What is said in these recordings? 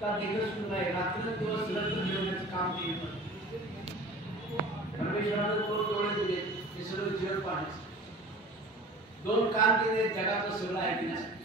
का दिवस नाही रात्र दिवस रक्त मिळवण्याचं काम ते करतो. परमेश्वराने दोन डोळे दिले ते सगळं जग पाहण्याचं, दोन कान दिले जगाचं सगळं ऐकण्यासाठी.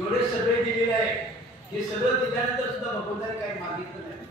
एवढे सगळे दिलेले आहे, हे सगळं दिल्यानंतर सुद्धा भगवंताने काही मागितलं नाही.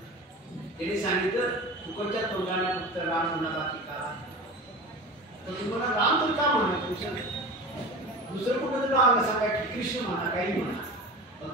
त्यांनी सांगितलं तुकडच्या तोंडाने फक्त राम म्हणाला की का, तर तुम्हाला राम तर का म्हणा, दुसरं कुठं तर राम असा काय कृष्ण म्हणा काही म्हणा,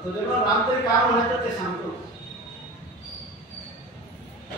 तुझ्याला राम तरी का म्हणायचं ते सांगतो.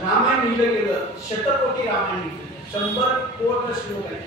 रामायण लिहिलं गेलं, शतकोटी रामायण लिहिलं, 100 कोटी श्लोक आहे,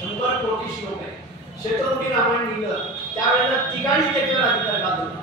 100 कोटी श्लोक आहे, शतकोटी रामायण लिहिलं. त्यावेळेला तिघांनी त्याच्यावर अधिकार गाजवला,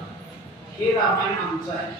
हे रामायण आमचं आहे,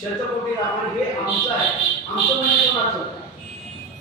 शतकोटी रामायण हे आमचं आहे. आमचं म्हणजे कोणाचं?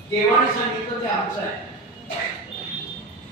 देवाने सांगितलं ते आमचं आहे,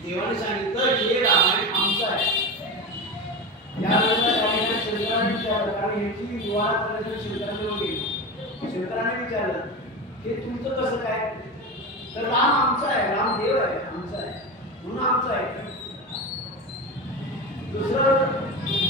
देवाने सांगितलं हे रामायण आमचं आहे. यावेळेला शंकराने विचारलं, कारण याची विवाह करायचं शंकराने गेली. शंकराने विचारलं हे तुमचं कसं काय, तर राम आमचा आहे, राम देव आहे, आमचा आहे म्हणून आमचं आहे. दुसरं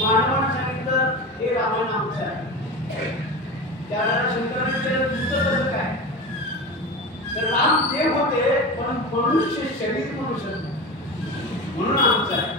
मानवाने सांगितलं हे रामायण आमचं आहे. त्यावेळेला शंकराने विचारलं तुमचं कसं काय, तर राम देव होते पण मनुष्य शरीर मनुष्य म्हणून आमचं आहे.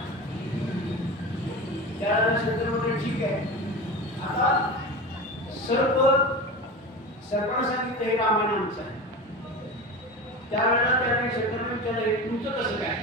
त्यावेळेला शंकर म्हणले ठीक आहे. आता सर्पाने सांगितलं हे रामायण आमचं आहे. त्यावेळेला त्याने शंकराने विचारलं हे तुमचं कसं काय,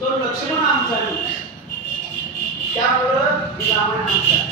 तो लक्ष्मण आमचा आहे, त्यामुळं हे रामायण आमचं आहे.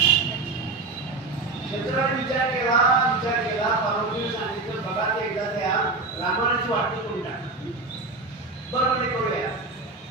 शंकराने विचार केला पार्वतीने सांगितलं बघा ते एकदा त्या रामायणाची वाटणी करून टाका. बरं म्हणजे करूया.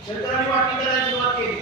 शंकराने वाटणी करायला सुरुवात केली,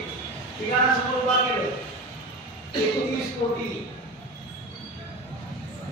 तिघांना समोर उभा केलं, 33 कोटी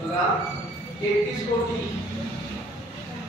बघा 33 कोटी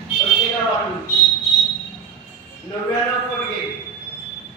प्रत्येकाला वाटून 99 कोटी गेले,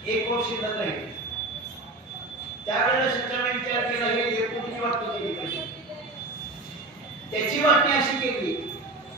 1 कोटी शिल्लक राहील. त्यावेळेला शंकराने विचार केला हे 1 कोटीची वाटणी केली पाहिजे. त्याची वाटणी अशी केली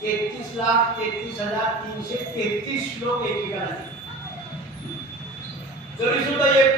33,33,333 श्लोक एकेकाला, तरी सुद्धा एक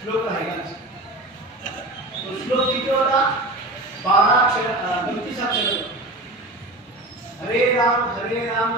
श्लोक राहिला. तो श्लोक किती होता? 12 अक्षर, 32 अक्षर. हरे राम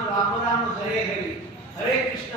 राम राम हरे हरे, हरे कृष्ण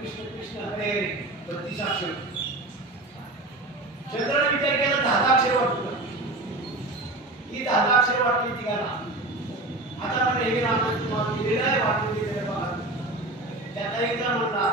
कृष्ण कृष्ण हरे हरे, 32 अक्षर. शंकराने विचार केला 10 अक्षर वाटतो, ही 10 अक्षर वाटली तिघांना. आता पण हे रामायण तुम्हाला दिलेलं आहे, वाटून दिलेलं बघा. त्याचा एकदा म्हणला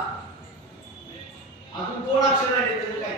अजून 2 अक्षर राहिले, त्याचं काय?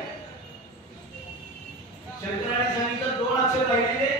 शंकराने सांगितलं 2 अक्षर राहिलेले,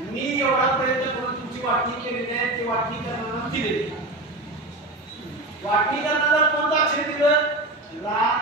मी एवढा प्रयत्न करून तुमची वाटणी केलेली आहे, ती वाटणी करणारा दिलेली. वाटणी करणारा कोणतं अक्षर दिलं? राम,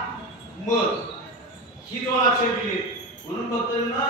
ही 2 अक्षर दिले. म्हणून भक्तांना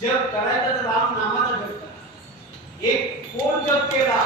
जप करायचं तर राम नामाचा जप करा. एक कोण जप केला,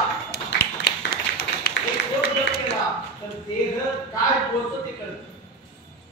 तर देह काय बोलतो ते कळतं.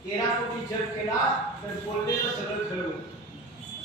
13 कोटी जप केला तर बोललेलं सगळं खरं होतं.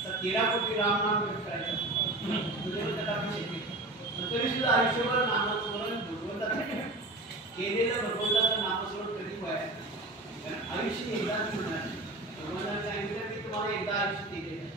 तर 13 कोटी राम नाम जप करायचं तरी सुद्धा आयुष्यभर नामस्मरण भगवंताचं केलेलं, भगवंताचं नामस्मरण कधी व्हायचं. आयुष्य एकदाच मिळणार. भगवंताने सांगितलं की तुम्हाला एकदा आयुष्य दिलेलं आहे,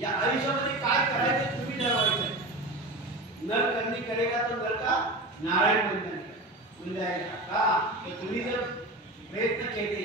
या आयुष्यामध्ये काय करायचं तुम्ही ठरवायचं. नर कर्णी करेगा तो नर का नारायण बन जाएगा का. तुम्ही जर प्रयत्न केले,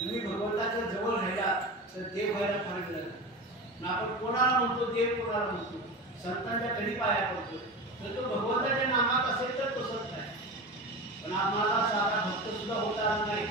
तुम्ही भगवंताच्या जवळ राहिला तर देव व्हायला फार वेळ लागतो. आपण कोणाला म्हणतो देव, कोणाला म्हणतो संतांच्या कधी पाया पडतो, तर तो भगवंताच्या नामात असेल तर तो संत आहे. पण आम्हाला साधा भक्त सुद्धा होता नाही,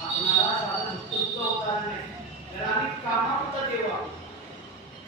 आपणाला साधा भक्त सुद्धा होता नाही. तर आम्ही कामापुरता देव आहोत,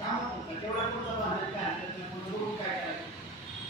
कामापुरता तेवढा पुरता बाहेर काय म्हणून काय करायचं.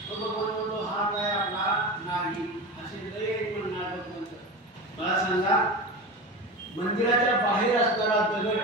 तो भगवंत म्हणतो हा काय आपला नाही, असे लय म्हणणार भगवंत. मला सांगा, मंदिराच्या बाहेर असणारा दगड,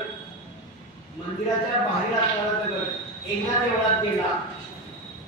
मंदिराच्या बाहेर असणारा दगड एका देवळात गेला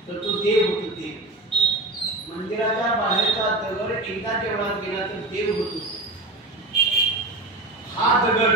तर तो देव होतो. देव मंदिराच्या बाहेरचा दगड एकदा देवळात गेला तर देव होतो. हा दगड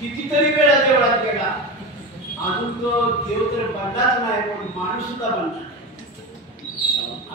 कितीतरी वेळा देवळात गेला, अजून तो देव तर बनलाच नाही, पण माणूस सुद्धा बनला.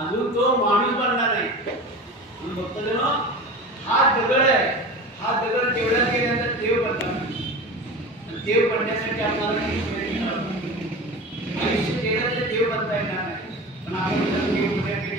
अजून तो माणूस बनला नाही. भक्तजनो, हा दगड आहे, हा दगड देवळात गेल्यानंतर देव बनला. देव बनण्यासाठी आपल्याला किती प्रयत्न करावे लागतात.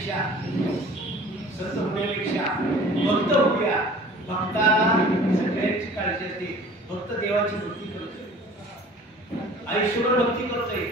होण्यापेक्षा संत होण्यापेक्षा भक्त होऊया. भक्ताला सगळ्यांची काळजी असते. भक्त देवाची भक्ती करतोय, आयुष्यभर भक्ती करतोय.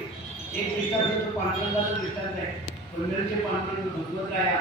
एक दृष्टांत पांडुरंगाचा दृष्टांत आहे. पंढरीचे पांडुरंग भगवत राया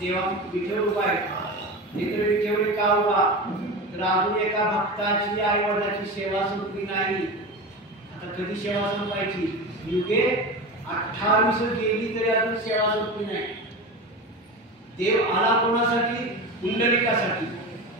देवा विठेवर उभा आहे. इकडे विठेवर का उभा तर अजून एका भक्ताची आई वडिलांची सेवा संपली नाही. आता कधी सेवा संपायची? युगे 28 गेली तरी अजून सेवा संपली नाही. देव आला कोणासाठी? पुंडलिकासाठी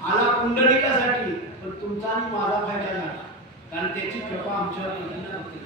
आला, पुंडलिकासाठी. पण तुमचा आणि माझा फायदा झाला, कारण त्याची कृपा आमच्यावर नव्हती.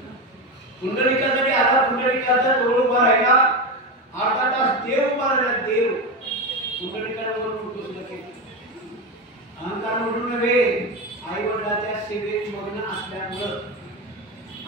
पुंडलिकासाठी आला, पुंडलिकाचा डोळ उभा राहिला. अर्धा तास देव उभा राहिला. देव पुंडलिकाला वर उठवलं की अहंकार म्हणून नव्हे, आई वडिलांच्या सेवेत मग्न असल्यामुळं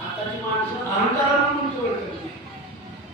आताची माणसं अहंकार म्हणून सोय करते.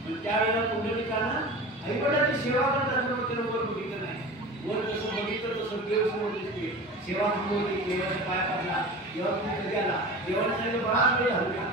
पण त्यावेळेला पुंडलिकानं आई वडिलांची सेवा करताना वर बघितलं नाही. वर जसं बघितलं तसं देव समोर दिसते. सेवा थांबवली, देवाच्या पाय पडला. देवा तुम्ही कधी आला? देवाने सांगितलं बराच वेळ झाला,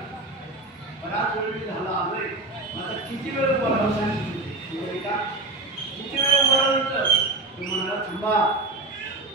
बराच वेळ झाला आलोय. आता किती वेळ बोलावं सांगितलं का? किती वेळ बोलावं? म्हणाला थांबा.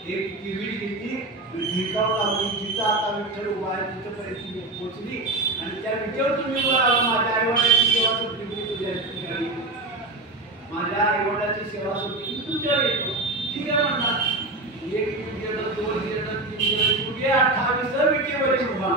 एक वीट घेतली, ढिकाव लागली. जिथं आता विठ्ठल उभा आहे तिथंपर्यंत पोहोचली आणि त्या विठेवर तुम्ही उभा राहा. माझ्या आईवडिलांची सेवा सुटली तुझ्या, माझ्या आईवडिलांची सेवा सुटली तुमच्यावर येतो. ठीक आहे म्हणणार. एक दिवस, 2 दिवस, 3 दिवस, कुठे 28 विटेवर उभा.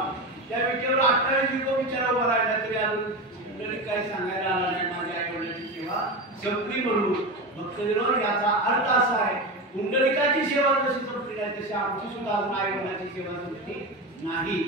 त्या विटेवर 28 विको विचारा उभा राहिला तरी अजून काही सांगायला आला नाही. माझ्या आईवडिलांची सेवा संपली म्हणून. भक्तजनो, याचा अर्थ असा आहे, पुंडलिकाची सेवा जशी संपली नाही तशी आमची सुद्धा अजून आईवडिलांची सेवा संपली नाही.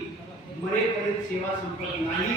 मरेपर्यंत सेवा संपत नाही.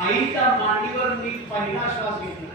आईच्या मांडीवर मी पहिला श्वास घेतला,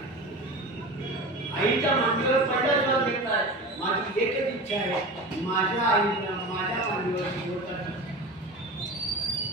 आईच्या मांडीवर पहिला श्वास घेतलाय. माझी एकच इच्छा आहे, माझ्या आईला माझ्या मांडीवर शेवटचा श्वास.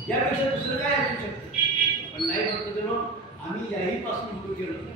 यापेक्षा दुसरं काय असू शकतं? पण नाही भक्तजनो, आम्ही याहीपासून सुरू केलं.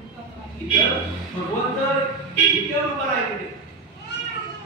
इथं भगवंत विटेवर उभा राहिले.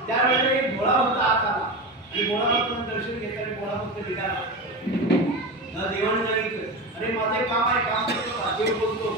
त्यावेळेला एक भोळा भक्त आत आला आणि भोळा भक्त दर्शन घेताना भोळा भक्त निघाला. देवाने सांगितलं, अरे माझं एक काम आहे, काम करतो का? देव बोलतो.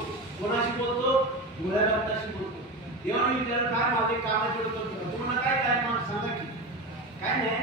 कोणाशी बोलतो? भोळ्या भक्ताशी बोलतो. देवाने विचारलं, काय माझे काम आहे तेवढं करतो? तुम्हाला काय काय मला सांगा की. काय नाही,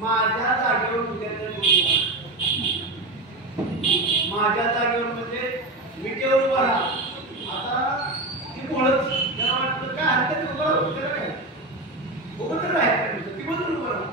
माझ्या जागेवर उद्याचं बोलतो. माझ्या जागेवर म्हणजे विटेवर उभा राहा. आता ती बोलत त्याला वाटलं काय हरकत उभा राहतो, त्याला काय उभं तर राहायचं, ती बदलून उभं राहा.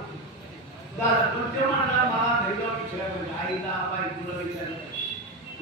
पण ते म्हणला, मला घरी जाऊन विचारायला पाहिजे. आईला बायकोला विचारलं,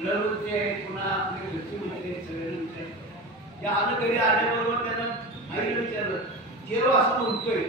लढवते पुन्हा आपले घरची मैत्री सगळ्यांना विचारलं. या आलं घरी आल्याबरोबर त्यानं आईला विचारलं, देव असं म्हणतोय,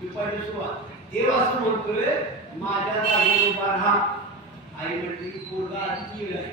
मी पहिले सुरुवात, देव असं म्हणतोय माझ्या जागेवर उभा राहा. आई म्हटली, पोरगा आधी वेळ आहे.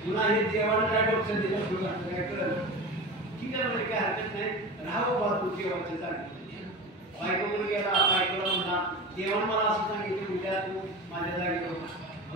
पुन्हा हे देवानं काय डोक्यात दिलं, पुढे काय कळलं? ठीक आहे म्हणजे काय हरकत नाही, राहावं बा तू देवाच्या जागी. बायकोकडे गेला, बायकोला म्हणला, देवानं मला असं सांगितलं उद्या तू माझ्या जागेवर उभा.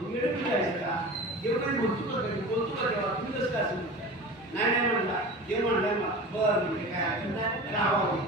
वेळ जायचं का? देव काही बोलतो का? कधी बोलतो का देवा? तुम्ही कसं काय असं म्हणताय? नाही म्हणला. देव म्हणलाय मला, बरं म्हणजे काय हरकत नाही, राहावं.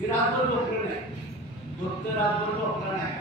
मी रातभर झोपलं नाही, भक्त रातभर झोपला नाही,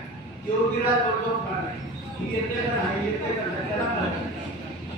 देव बी रातभर झोपला नाही. ही येते का नाही, येते का नाही त्याला कळलं.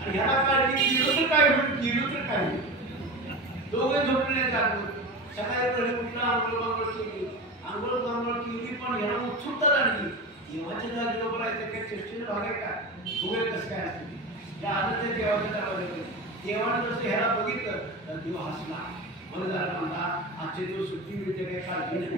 आणि ह्याला काळजी गेलो तर काय होईल, गेलो तर काय होईल. दोघे झोपले नाही रातभर. सकाळी पहिले कुठला आंघोळ केली, आंघोळ केली, पण ह्याला उत्सुकता लागली. देवाच्या जागी उभं राहायचं काय चेष्टेला भाग आहे का? बघूया कसं काय असते. त्या आजच ते देवाच्या दरवाजा देवानं जसं ह्याला बघितलं तर देव हसला. बरं झालं म्हणता, आजचे दिवस सुट्टी मिळते काही काळजी नाही.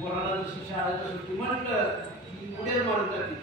पोराला जसं शाळेला सुट्टी म्हटलं की पुढेच मारत जाते.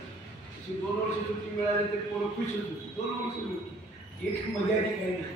तशी 2 वर्ष सुट्टी मिळाली तरी पोरं खुश होती. 2 वर्ष सुट्टी एक मजा नाही, काही नाही.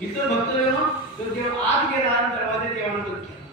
इथं भक्त गेलो तर देव आत गेला आणि दरवाजा देवानं बंद केला.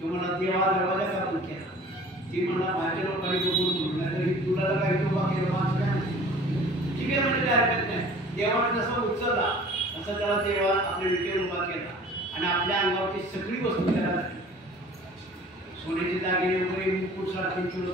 तो म्हणला, देवा दरवाजा का बंद केला? ती म्हणला, माझ्या लोकांनी बघून म्हणलं तरी तुला काही उभा केलं माणसं काय म्हणते. ठीक आहे म्हणजे काय हरकत नाही. देवाने जसा उचलला तसं त्याला देवा आपल्या विटेवर उभा केला आणि आपल्या अंगावरची सगळी वस्तू त्याला लागली. सोन्याची दागिने वगैरे मुकुट सारखी सगळं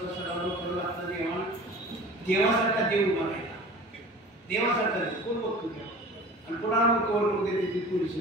करू लागतं. देवासारखा देव उभा राहिला. देवासारखा देव कोण बघतो देवा? आणि कोणाला मग कवर करू देते ती पोलीस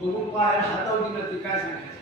बघून पाय हातावर दिलं ते काय सांगायचं.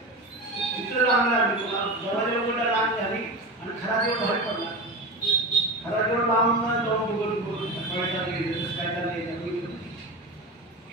तिथं रांग लागली, दरवाजा उघडला, रांग झाली आणि खरा देव बाहेर पडला. खरा देव लांब जाऊन बघून काय चाललंय, काय चाललंय,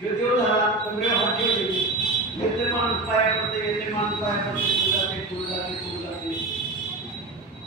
देव झाला कमरेवर हात ठेवले. येते माणूस पाया पडते, येते माणूस पाया पडते, पुढे जाते.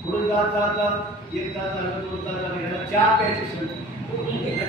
पुढे जात एक तास झालं, 2 तास झालं, ह्याला चहा प्यायची संधी,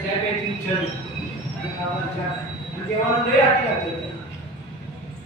चहा प्यायची इच्छा आणि खावा चहा आणि देवाला लय आठी लागते.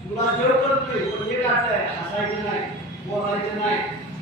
तुला देव करतोय पण एक आठ आहे, हसायचं नाही, बोलायचं नाही,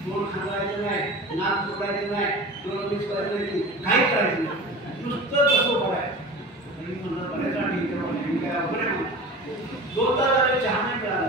तोंड खांदायचं नाही, नाक तोडायचं नाही, तोंड मिक्स करायचं नाही, काही करायचं नाही, नुसतं तसं उभं आहे. मी म्हणलं बरेच आठी इथे काय अवघड आहे. 2 तास झाले चहा नाही मिळाला.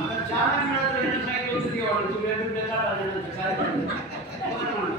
आता चहा नाही मिळाला तर यांना सांगितलं होतं देवाला तुम्ही बिबट्याचा आल्यानंतर काय म्हणलं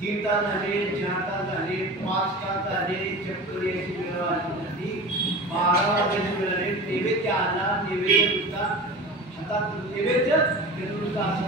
3 तास झाले, 4 तास झाले, 5 तास झाले, चक्कर यायची वेळ आली, 12 वाजता मिळाले. नैवेद्य आला, नैवेद्य नुसता हातात नैवेद्य नुसता असा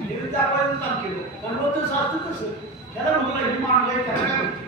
नैवेद्य आपण काम केलं. कारण रोजच असतं तसं त्याला म्हणलं ही मागलाय त्याला काय म्हणते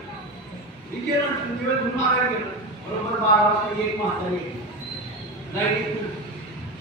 मी गेलं नैवेद्य म्हणून मागायला गेलं. बरोबर 12 वाजता एक म्हातारी लाईट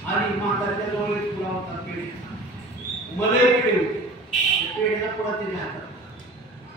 आणि म्हातारीच्या जवळ एक पुडा होता पेढे, मलाही पेढे होते. पेढ्याचा पुडा त्याच्या हातात,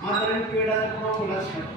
म्हातारीने पेढ्याचा पुडा मुलाच खाला.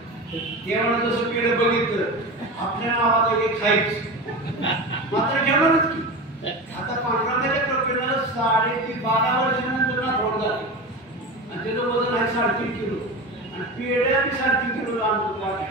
तेव्हा जसं पेढं बघितलं आपल्या नावाचं एक खायच मात्र जेवणारच की. आता पांडुरंगाच्या कृपेनं 12.5 वर्षानंतर ना थोड झाले आणि त्याचं वजन आहे 3.5 किलो आणि पेढ्या 3.5 किलो आणतो आहे.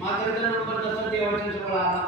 म्हातारीचा नंबर जसा देवाच्या जवळ आला,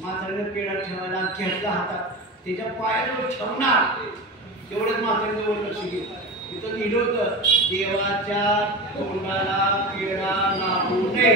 म्हातारीने पेढा ठेवायला घेतला हातात, त्याच्या पायाजवळ ठेवणार तेवढ्याच म्हातारीचं वर लक्ष गेलं. तिथं लिहिलं होतं देवाच्या तोंडाला पेढा लागू नये,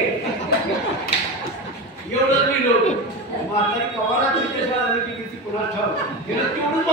एवढंच लिहिलं होतं. म्हातारी कवाला की ती पुन्हा ठेव तिला तेवढंच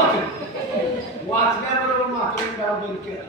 वाचल्याबरोबर म्हातारी गाव बंद केला.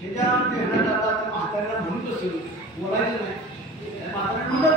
त्याच्या पेढा जातात म्हातारीला म्हणून कसं बोलायचं नाही. म्हातारी म्हणत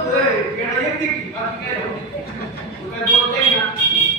पेढा एक देखील बाकी काय काय बोलताय ना,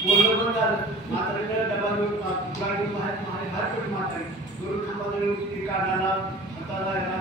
बोलणं बंद झालं. म्हातारीला डबा घेऊन बाहेर पडली. म्हातारी दोन खांबाजवळ काढायला हाताला याला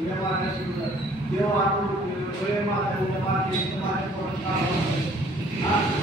उड्या मारण्या सुरू झाल्या. देव आपण म्हातारी उड्या मारते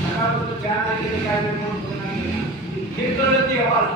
सकाळपासून चहा नाही केलं काय नाही हे कळलं देवाला.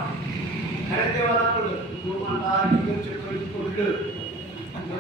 खऱ्या देवाला कळलं. तो म्हणला देव चक्करी पडलं.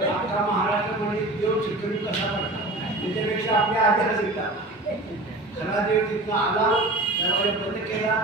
अख्खा महाराष्ट्रामध्ये देव चक्करी कसा पडला त्याच्यापेक्षा आपल्या आधारच येतात. खरा देव तिथनं आला, त्यावेळेला बंद केला,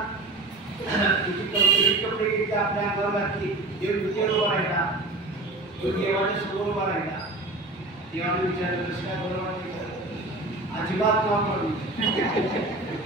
कपडे घेतले आपल्या अंगावर घातली. देव द्वितीय उभा राहिला, तो देवाच्या समोर उभा राहिला. देवाने विचारलं कसं काय बरं वाटतं, अजिबात नाव पडलं.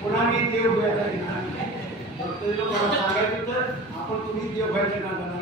पुन्हा मी देव व्हायला फक्त मला सांगायचं तर आपण तुम्ही देव व्हायच्या नादाला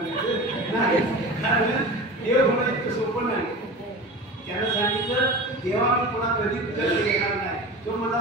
देव होणं इतकं सोपं नाही. त्यानं सांगितलं देवा मी पुन्हा कधीच येणार नाही. तो मला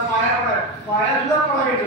पाया सुद्धा पडायचं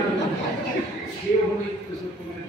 देव होणं इतकं सोपं नाही.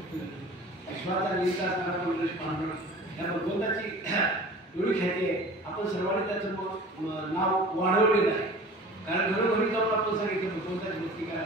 विश्वाचा लिहिता असणारा मंडळी पांढरा त्या भगवंताची एवढी ख्याती आहे. आपण सर्वांनी त्याचं नाव वाढवलेलं आहे. कारण घरोघरी जाऊन आपण सांगितलं भगवंताची भक्ती करा.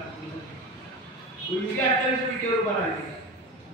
पूर्वी 28 विटेवर उभा राहिले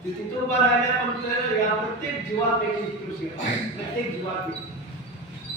तिथे तो उभा राहिला. पण या प्रत्येक जीवापैकी इतकी सेवा, प्रत्येक जीवापैकी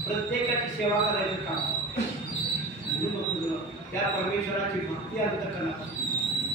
प्रत्येकाची सेवा करायचं काम त्या परमेश्वराची भक्ती अंतःकरणापासून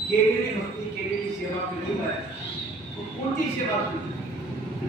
केलेली भक्ती, केलेली सेवा कधी करायची. कोणती सेवा असली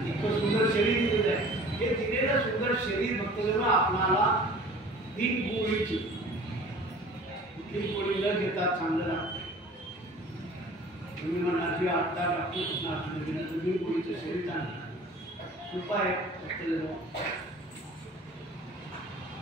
इतकं सुंदर शरीर दिलेलं आहे. हे दिलेलं सुंदर शरीर भक्तजन आपणाला बिन गोळीची कुठली गोळी न घेता चांगलं लागतं. तुम्ही म्हणाल की आता डॉक्टर बिन गोळीचं शरीर चांगलं उपाय भक्तजन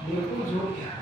भरपूर झोप घ्या.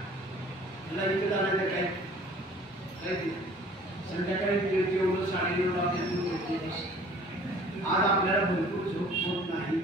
मला इथे जाण्याचं काय नाही. संध्याकाळी जेवढं 9:30 वाजता आज आपल्याला भरपूर झोप होत नाही.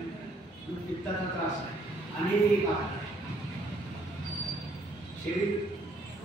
पित्ताचा त्रास आहे आणि शरीर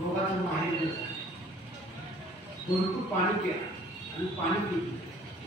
रोगाचं माहेर भरपूर पाणी प्या आणि पाणी पिलं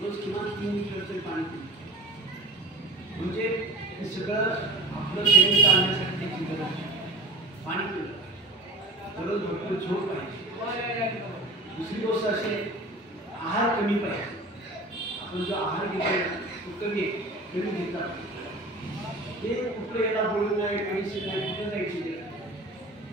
रोज किमान 3 लिटर तरी पाणी पिलं म्हणजे हे सगळं आपलं शरीर चालण्यासाठी त्याची गरज आहे. पाणी पिलं दररोज भरपूर झोप पाहिजे. दुसरी गोष्ट अशी आहार कमी पाहिजे. आपण जो आहार घेतो तो कमी आहे, कमी घेतात हे कुठलं याला बोलून नाही, मेडिसिन नाही, कुठं जायची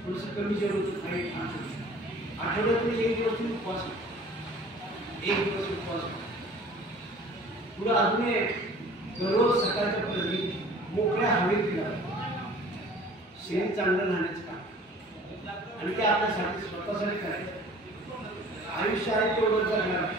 थोडंसं कमी जेवण काही आठवड्यातून 1 दिवस उपवास, 1 दिवस उपवास. पुढं अजून एक दररोज सकाळच्या प्रती मोकळ्या हवेत फिरा. शरीर चांगलं राहण्याचं काम आणि ते आपल्यासाठी स्वतःसाठी करायचं. आयुष्य आहे तेवढं जगणार आहे,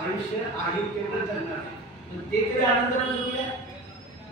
आयुष्य आहे तेवढं जगणार आहे, पण ते तरी आनंदाने जगूया.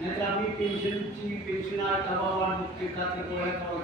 नाहीतर आम्ही पेन्शन दबावाला मुक्ती का तर गोळ्या खावा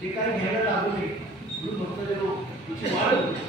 ते काय घ्यायला लागू नये म्हणून फक्त तिची वाढ होती.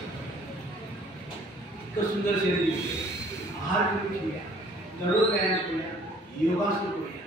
इतकं सुंदर शरीर, आहार कमी घेऊया, दररोज व्यायाम करूया, योगासन करूया.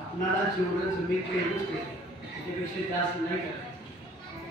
आपणाला जेवढं जमेल तेवढंच करूया, त्याच्यापेक्षा जास्त नाही करायचं.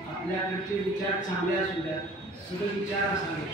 आपल्याकडचे विचार चांगले असू द्या, सगळे विचार असावे,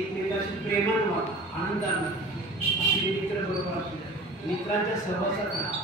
एकमेकाशी प्रेमानं वागा, आनंदानं. आपले मित्र बरोबर असू द्या, मित्रांच्या सहवासात राहा,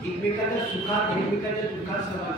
एकमेकाच्या सुखात एकमेकाच्या दुःखात सहभाग.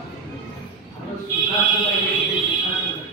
आपण सुखात सहभाग, सुखात सहभाग.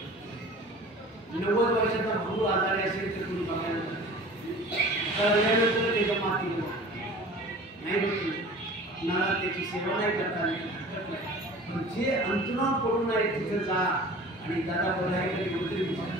90 वर्षाचा भाऊ आजारी असेल तर तुम्ही बघायला कळल्यानंतर त्याच्या मातीला नाही बघतो, आपणाला त्याची सेवा नाही करता हरकत नाही. पण जे अंतरावर पडून आहे तिथं जा आणि दादा बरं आहे का कोणतरी विचार,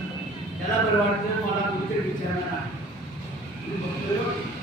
त्याला बरं वाटतं मला कोणतरी विचारणार आहे.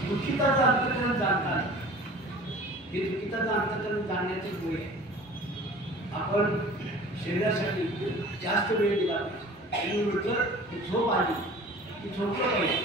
दुःखिताचं अंतकरण जाणता हे दुःखिताचं अंतकरण जाणण्याचं गोय आहे. आपण शरीरासाठी जास्त वेळ दिला पाहिजे. म्हटलं झोप आली की झोपलं पाहिजे.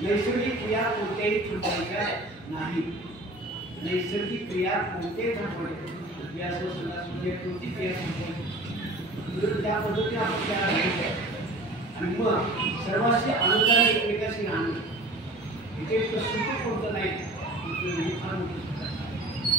नैसर्गिक क्रिया कोणत्याही थांबवायच्या नाही, नैसर्गिक क्रिया कोणत्याही थांबवायच्या कोणती क्रिया थांबवायची त्या पद्धतीने आपण तयार राहायचं आणि मग सर्वांशी आनंदाने एकमेकाशी राहणं. इथे सुख कोणतं नाही, फार मोठं सुख आहे.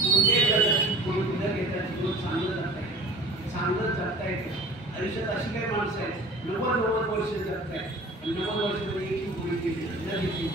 कोणत्याही प्रकारची कोणी न घेता जीवन चांगलं जगता येतं, चांगलं जगता येतं. आयुष्यात अशी काही माणसं आहेत 90 वर्ष जगत आहेत, 90 वर्षामध्ये एक गोळी केली न घेतली.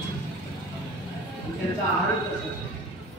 त्यांचा आहारच असं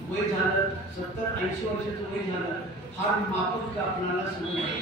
वय झालं 70-80 वर्षाचं वय झालं, फार माफक आपणाला समज आहे.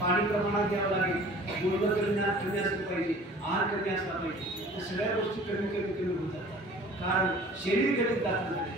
पाणी प्रमाणात द्यावं लागेल, बोलणं कमी असलं पाहिजे, आहार कमी असला पाहिजे. त्या सगळ्या गोष्टी कमी होत जातात. कारण शरीर कधी जात नाही,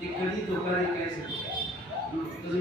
ते कधी धोकादायक काय सगळं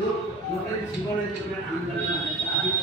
लोकांनी जीवन आहे तोपर्यंत आनंदाला राहण्याचा अधिक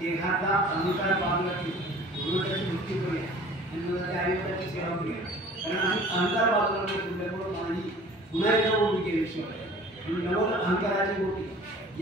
देहाचा अहंकार बाजूला ठेवून त्याची भक्ती करूया आणि मला त्या आयुष्याची सेवा करूया. कारण आम्ही अहंकार बाजूला ठेवल्यामुळं नाही पुन्हा एकदा ओढी केल्याशिवाय आणि नवल अहंकाराची गोटी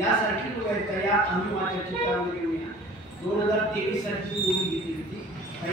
यासारखी बघायचा या अहंमाच्या चित्तामध्ये येऊया. 2023 सालची ओढी घेतली होती.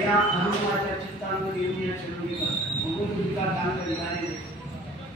या अहंमाच्या चित्तामध्ये येऊन शरीर भगवत तुझा काम करणारे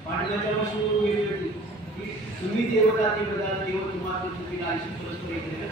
पाठवाच्या पासून गेली होती की तुम्ही देवता ते बदला देव तुम्हाला चुकीला आयुष्य परस्पर एकत्र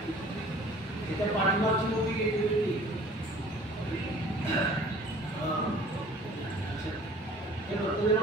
त्याच्या पाठमागची मोठी घेतली होती.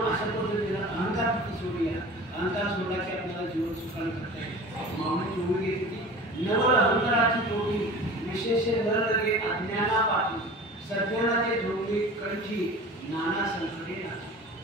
अशा पद्धतीने अहंकार सोडूया, अहंकार सोडला की आपल्याला जीवन सुखाने करता येईल. माऊली जोडी घेतली नवल अहंकाराची जोडी विशेष न लगे अज्ञानापासून सज्ञानाचे जोडी कडची नाना संकटे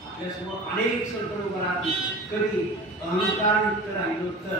आपल्यासमोर अनेक संकट उभं राहतील. कधी अहंकार युक्त राहिलो तर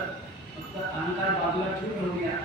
फक्त अहंकार बाजूला ठेवून राहूया.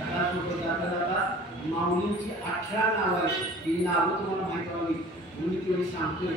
आता सोबत जाता माऊलींची 18 नावं आहेत. ही नावं तुम्हाला माहीत व्हावी म्हणून मी तेवढी सांगतोय.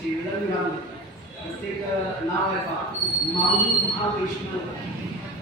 सेवेला विराम देतो. प्रत्येक नाव आहे पहा. माऊली महावैष्णव,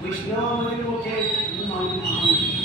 वैष्णवामध्ये मोठे म्हणून माऊली महावैष्णव.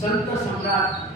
संत सम्राट,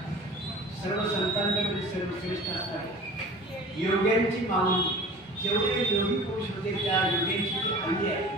सर्व संतांमध्ये सर्वश्रेष्ठ असतात. योग्यांची माऊली, जेवढे योगी पुरुष होते त्या योग्यांची ती आई आहे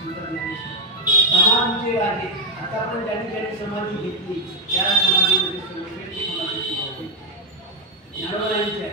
संत ज्ञानेश्वर. समाधीचे राजे, आता आपण ज्यांनी समाधी घेतली त्या समाधीमध्ये सर्वश्रेष्ठ समाधीची होती ज्ञानोबांची आहे.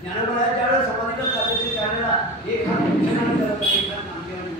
ज्ञानोबाच्या ज्यावेळेला समाधीला चालायचे त्यावेळेला एक हात उंचनाने करत एक हात नामदेवाने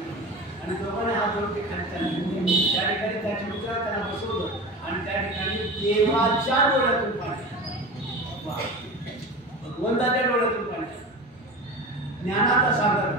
आणि दोघांनी हात जोडून ते खाली चालले. त्या ठिकाणी त्या चिमुकल्याला त्यांना बसवलं आणि त्या ठिकाणी देवाच्या डोळ्यातून पाणी, भगवंताच्या डोळ्यातून पाणी. ज्ञानाचा सागर,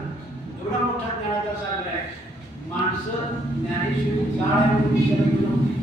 एवढा मोठा ज्ञानाचा सागर आहे. माणसं ज्ञानेश्वरी जाळ हुशारी नव्हती,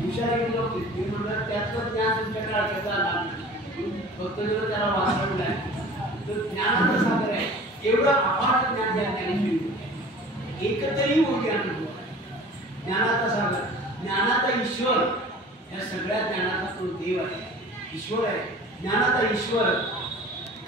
हुशारी नव्हती. मी म्हणलं त्याचं ज्ञान तुमच्याकडे आठवता आला फक्त जर त्याला वाचवलं आहे तर ज्ञानाचा सागर आहे. एवढं अफाट ज्ञान द्या ज्ञानेश्वरी, एकतरी मोठी अनुभव आहे. ज्ञानाचा सागर, ज्ञानाचा ईश्वर, या सगळ्या ज्ञानाचा तो देव आहे, ईश्वर आहे. ज्ञानाचा ईश्वर,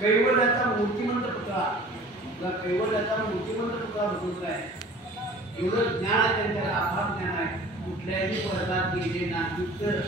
कैवल्याचा मूर्तिमंत पुतळा, कैवल्याचा मूर्तिमंत पुतळा बघितला आहे. एवढं ज्ञान आहे त्यांच्याकडे, अफाट ज्ञान आहे. कुठल्याही वर्गात गेले नाही तर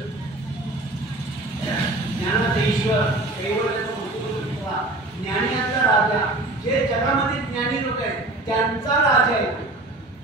ज्ञानाचा ईश्वर, कैवल्याचा मूर्तिमंत पुतळा, ज्ञानीचा राजा, जे जगामध्ये ज्ञानी लोक आहेत त्यांचा राजा आहे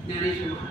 ज्ञानेश्वर.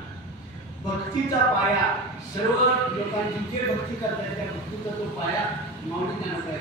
भक्तीचा पाया सर्व लोकांची जे भक्ती करतात त्या भक्तीचा तो पाया माऊली ज्ञानाचा आहे.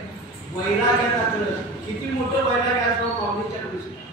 वैराग्याचा कळस किती मोठं वैराग्य असतं माऊलींच्याकडून शिकावं.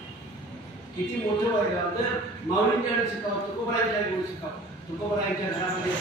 किती मोठं वैराग्य तर माऊलींच्याकडे शिकावं. तुकोबरायांच्याकडून शिकावं. तुकोबरायांच्या घरामध्ये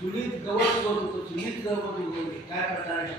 चुलीत गवत उगवत होतं. चुलीत गवत उगवले काय प्रकार आहे.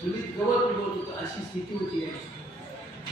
चुलीत गवत उगवत होतं अशी स्थिती होती.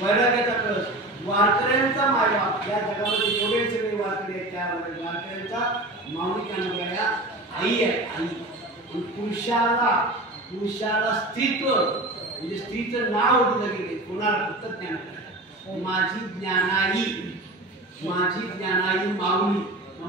वैराग्याचा कळस वारकऱ्यांचा मायबाप या जगामध्ये जेवढे सगळे वारकरी आहेत त्या वारकऱ्यांचा माऊली ज्ञानोबा आई आहे. आई पुरुषाला स्त्रीत्व म्हणजे स्त्रीचं नाव दिलं गेले कोणाला फक्त ज्ञान. माझी ज्ञानाई माऊली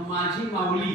माझी माऊली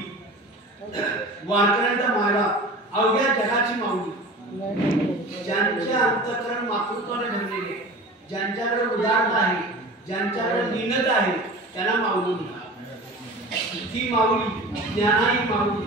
वारकऱ्यांचा मायबाप अवघ्या जगाची माऊली. ज्यांचे अंतःकरण मातृत्वाने भरलेले ज्यांच्याकडे उदाहरण आहे ज्यांच्याकडे लीनता आहे त्यांना माऊली म्हणतात. ती माऊली ज्ञानाई माऊली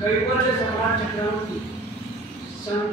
कैवल्य सम्राट चक्रवर्ती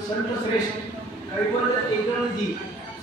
संत श्रेष्ठ कैवल्य एकनिधी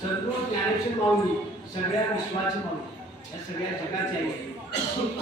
सद्गुरू ज्ञानेश्वर माऊली सगळ्या विश्वाची माऊली या सगळ्या जगाची आहे.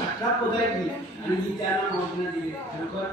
18 पद आहेत आणि ही त्याला माऊलींना दिली. खरोखर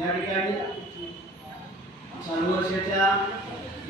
या ठिकाणी चालू वर्षाच्या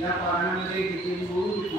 या पारणामध्ये घेतलेली बोलून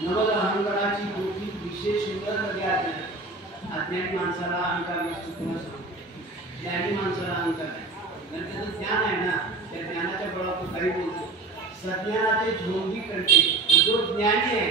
नवल अहंकाराची गोष्टी विशेष सुंदर मध्ये अज्ञानी माणसाला अहंकार नसतो. कोणा सांगतो ज्ञानी माणसाला अहंकार आहे कारण त्याचं ज्ञान आहे ना. त्या ज्ञानाच्या बळावर काही बोलतो. सज्ञानाचे झोंबी कंठे जो ज्ञानी आहे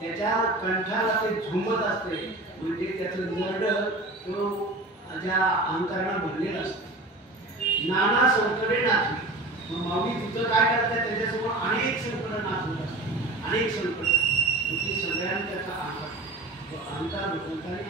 त्याच्या कंठाला ते झुंबत असते म्हणजे त्याचं नरड तो ज्या अहंकाराला भरलेला असतो. नाना संकटे नाचली माऊली तिथं काय करतात त्याच्यासमोर अनेक संकट नाचवत असतात. अनेक संकट सगळ्यांना त्याचा अहंकार भगवंताने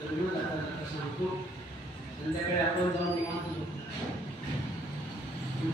जगणं जाता सांगतो. संध्याकाळी आपण जाऊन निवांत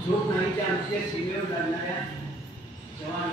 झोप नाही त्या आमच्या सीमेवर लढणाऱ्या जवान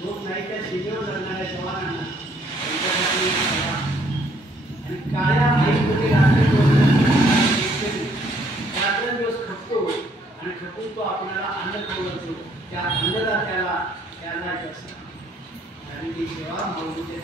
झोप नाही त्या सीमेवर लढणाऱ्या जवानांना त्यांच्यासाठी आणि काळ्या आईमध्ये रात्रंदिवस खपतो आणि खपून तो आपल्याला अन्न खवळतो. त्या अन्नदात्याला त्याला आणि ती सेवा माऊलीच्या